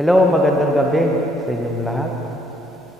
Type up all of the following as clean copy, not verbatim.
Hello, magandang gabi sa inyong lahat.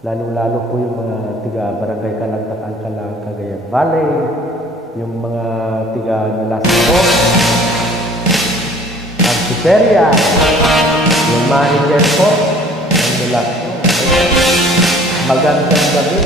Lalo-lalo po yung mga tiga Barangay Kalantakan, Cagayan Valley, yung mga tiga Nalasco, Antiperia, yung manager po ng Nalasco. Magandang gabi.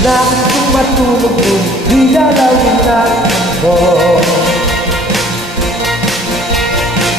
Nang matulog ko, dinalawin na ako.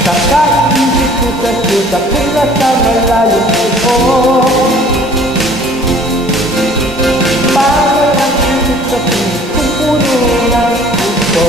Kakaisip ko sa sita kung nasa malayo ko. Parang ang isip sa pilit kung puno ng gusto.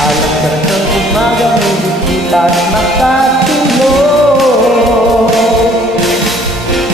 Alam ka ng umaga may bigla na makatulog.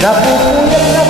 Napupuyat na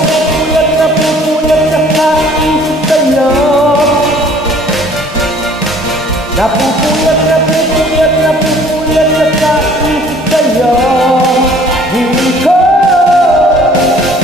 kakaisip sa'yo. Napupuyat na kakaisip sa'yo. Di ko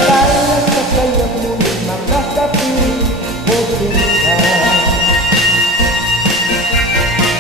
kaya sa kayang mulit makakapiling pusin ka.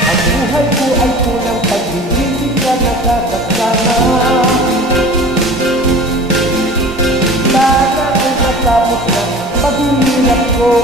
Ang buhay ko ay punang pag-ibig ka nakakasama. Sana ay matapos na paghihirap ko.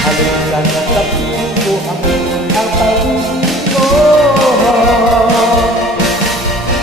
Halika na sa piling ko ang pag-ibig ko.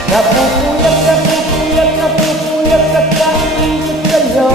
Napupuyat na kakaisip sa'yo.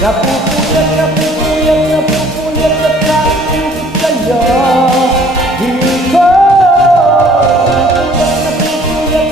Napupuyat na kakaisip sa'yo. Di ko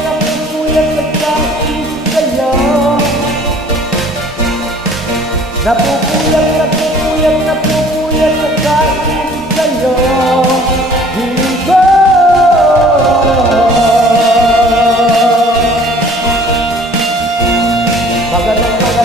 napupuyat na kakaisip sa'yo. Napupuyat na kakaisip sa'yo. Di ko magandang gabi.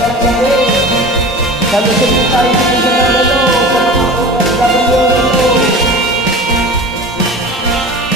Salutin mo tayo sa mga lalo, sa mga OFW,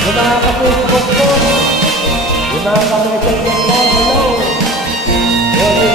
yung mga ka-Facebook ko, yung mga ka-messenger ko, hello.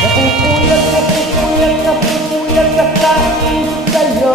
Napupuyat na kakaisip sa'yo.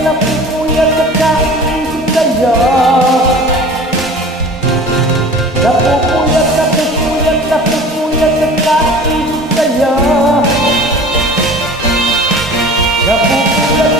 Napupuyat na kakaisip sa'yo. Napupuyat na kakaisip sa'yo. Napupuyat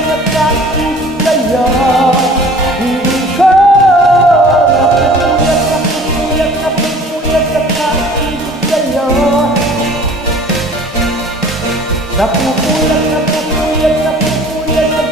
na kakaisip sa'yo. Hindi ko napupuyat na kakaisip sa'yo. Napupuyat na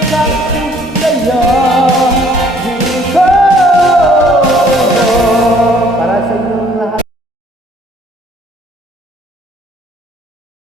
kakaisip sa'yo.